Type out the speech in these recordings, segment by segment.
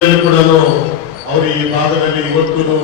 ಕೂಡ ಅವರು ಈ ಭಾಗದಲ್ಲಿ ಇವತ್ತು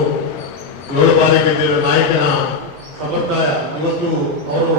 7 ಬಾರಿ ಗೆದ್ದಿರುವ ನಾಯಕನ ಸಮುದಾಯ ಇವತ್ತು ಅವರು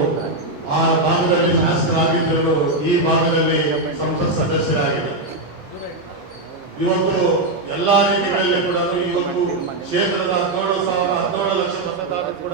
ಆ ಭಾಗದಲ್ಲಿ ಶಾಸಕರಾಗಿದ್ದರು, ಈ ಭಾಗದಲ್ಲಿ ಸಂಸತ್ ಸದಸ್ಯರಾಗಿದೆ. ಇವತ್ತು ಎಲ್ಲಾ ರೀತಿಗಳಲ್ಲಿ ಕೂಡ ಇವತ್ತು ಕ್ಷೇತ್ರದ 17 ಲಕ್ಷ ಮತದಾರರು ಕೂಡ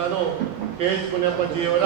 KH ಮುನಿಯಪ್ಪಜಿಯವರ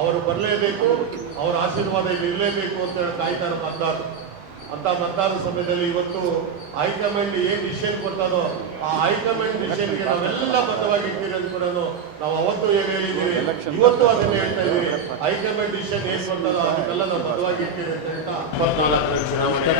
ಅವರು ಬರಲೇಬೇಕು, ಅವರ ಆಶೀರ್ವಾದ ಇಲ್ಲಿ ಇರಲೇಬೇಕು ಅಂತ ಹೇಳಿ ಕಾಯ್ತಾರೆ ಮತದಾರರು. ಅಂತ ಮತದಾರರ ಸಮಯದಲ್ಲಿ ಇವತ್ತು ಹೈಕಮಾಂಡ್ ಏನ್ ಡಿಸಿಷನ್ ಕೊಡ್ತಾರೋ ಆ ಹೈಕಮಾಂಡ್ ಡಿಸಿಷನ್ಗೆ ನಾವೆಲ್ಲ ಬದ್ಧವಾಗಿ ಇರ್ತೀವಿ ಅಂತ ಕೂಡ ನಾವು ಅವತ್ತು ಏನ್ ಹೇಳಿದ್ದೀವಿ, ಇವತ್ತು ಅದನ್ನ ಹೇಳ್ತಾ ಇದೀವಿ. ಹೈಕಮಾಂಡ್ ಡಿಸಿಷನ್ ಏನ್ ಕೊಡ್ತಾರೋ ಅದಕ್ಕೆಲ್ಲ ನಾವು ಬದ್ಧವಾಗಿ ಇರ್ತೀವಿ ಅಂತ ಹೇಳ್ತಾ 24ರ ಚುನಾವಣೆಯ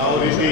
ಯಾವ ರೀತಿ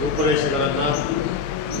ರೂಪುರೇಷೆಗಳನ್ನ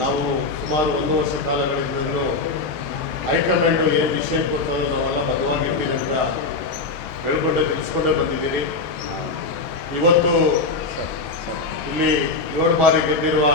ನಾವು ಸುಮಾರು 1 ವರ್ಷ ಕಾಲಗಳಿಂದಲೂ ಹೈಕಮಾಂಡ್ ಏನ್ ಡಿಸಿಷನ್ ಕೊಡ್ತಾರೋ ನಾವೆಲ್ಲ ಬದ್ಧವಾಗಿ ಇರ್ತೀವಿ ಅಂತ ಹೇಳ್ಕೊಂಡೆ ತಿಳಿಸ್ಕೊಂಡೇ ಬಂದಿದ್ದೀರಿ. ಇವತ್ತು ಇಲ್ಲಿ 7 ಬಾರಿ ಗೆದ್ದಿರುವ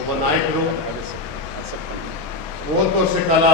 ಒಬ್ಬ ನಾಯಕರು 30 ವರ್ಷ ಕಾಲ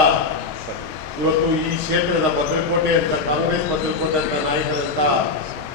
ಇವತ್ತು ಈ ಕ್ಷೇತ್ರದ ಭದ್ರಕೋಟೆ ಅಂತ ಕಾಂಗ್ರೆಸ್ ಭದ್ರಕೋಟೆ ಅಂತ ನಾಯಕರಂತ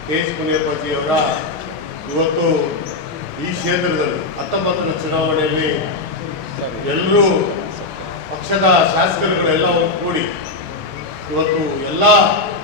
KH ಮುನಿಯಪ್ಪಜಿಯವರ ಇವತ್ತು ಈ ಕ್ಷೇತ್ರದಲ್ಲಿ 19ರ ಚುನಾವಣೆಯಲ್ಲಿ ಎಲ್ಲರೂ ಪಕ್ಷದ ಶಾಸಕರುಗಳೆಲ್ಲ ಒಗ್ಗೂಡಿ ಇವತ್ತು ಎಲ್ಲ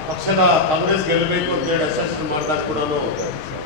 ಪಕ್ಷದ ಕಾಂಗ್ರೆಸ್ ಗೆಲ್ಲಬೇಕು ಅಂತ ಹೇಳಿ ಅಸೆಸ್ಮೆಂಟ್ ಮಾಡಿದಾಗ ಕೂಡ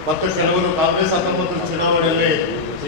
ಮತ್ತು ಕೆಲವರು ಕಾಂಗ್ರೆಸ್ 19ರ ಚುನಾವಣೆಯಲ್ಲಿ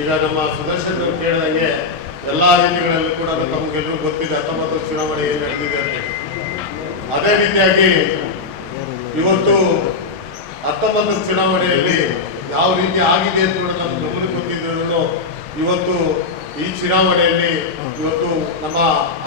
ಈಗ ನಮ್ಮ ಸುದರ್ಶನ್ ಕೇಳಿದಂಗೆ ಎಲ್ಲಾ ರೀತಿಗಳಲ್ಲಿ ಕೂಡ ತಮಗೆಲ್ಲರೂ ಗೊತ್ತಿದೆ 19ರ ಚುನಾವಣೆ ಏನು ನಡೆದಿದೆ ಅಂತ. ಅದೇ ರೀತಿಯಾಗಿ ಇವತ್ತು 19ರ ಚುನಾವಣೆಯಲ್ಲಿ ಯಾವ ರೀತಿ ಆಗಿದೆ ಅಂತ ಕೂಡ ನಮ್ಗೆ ಗಮನಕ್ಕೆ ಗೊತ್ತಿದ್ರು ಇವತ್ತು ಈ ಚುನಾವಣೆಯಲ್ಲಿ ಇವತ್ತು ನಮ್ಮ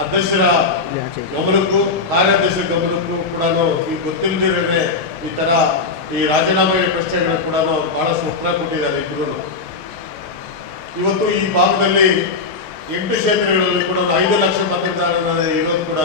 ಅಧ್ಯಕ್ಷರ ಗಮನಕ್ಕೂ ಕಾರ್ಯಾಧ್ಯಕ್ಷರ ಗಮನಕ್ಕೂ ಕೂಡ ಈ ಗೊತ್ತಿಲ್ಲದಿರೇ ಈ ತರ ಈ ರಾಜೀನಾಮೆ ಪ್ರಶ್ನೆಗಳು ಕೂಡ ಬಹಳಷ್ಟು ಉತ್ತರ ಕೊಟ್ಟಿದ್ದಾರೆ ಇಬ್ಬರು. ಇವತ್ತು ಈ ಭಾಗದಲ್ಲಿ 8 ಕ್ಷೇತ್ರಗಳಲ್ಲಿ ಕೂಡ 5 ಲಕ್ಷ ಮತದಾನ ಇರೋದು ಕೂಡ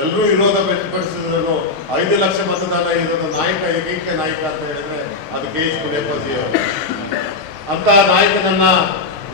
ಎಲ್ಲರೂ ವಿರೋಧ ವ್ಯಕ್ತಪಡಿಸಿದ್ರು. 5 ಲಕ್ಷ ಮತದಾನ ಇರೋದು ನಾಯಕ ಏಕೈಕ ನಾಯಕ ಅಂತ ಹೇಳಿದ್ರೆ ಅದು KH ಮುನಿಯಪ್ಪಜಿ ಅವರು. ಅಂತ ನಾಯಕನನ್ನ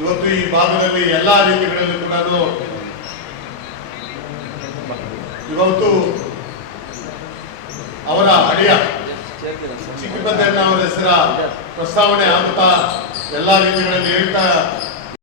ಇವತ್ತು ಈ ಭಾಗದಲ್ಲಿ ಎಲ್ಲಾ ರೀತಿಗಳಲ್ಲಿ ಕೂಡ ಇವತ್ತು ಅವರ ಅಳಿಯ ಚಿಕ್ಕಪೇಟೆಯನ್ನ ಅವರ ಹೆಸರ ಪ್ರಸ್ತಾವನೆ ಆಗುತ್ತಾ ಎಲ್ಲಾ ರೀತಿಗಳಲ್ಲಿ ಹೇಳ್ತಾ